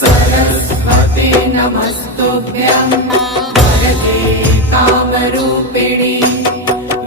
सरस्वते नमस्तुभ्यं वरदे कामरूपिणि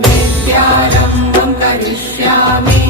विद्यारम्भं करिष्यामि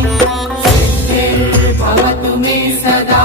सिद्धिर्भवतु मे सदा।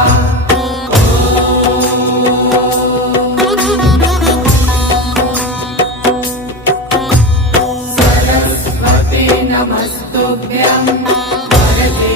सरस्वते नमस्तुभ्यं वरदे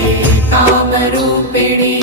कामरूपिणि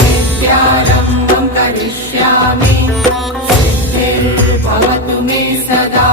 विद्यारम्भं करिष्यामि सिद्धिर्भवतु मे सदा।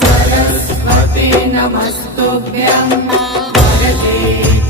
सरस्वते नमस्तुभ्यं वरदे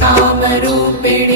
कामरूपिणि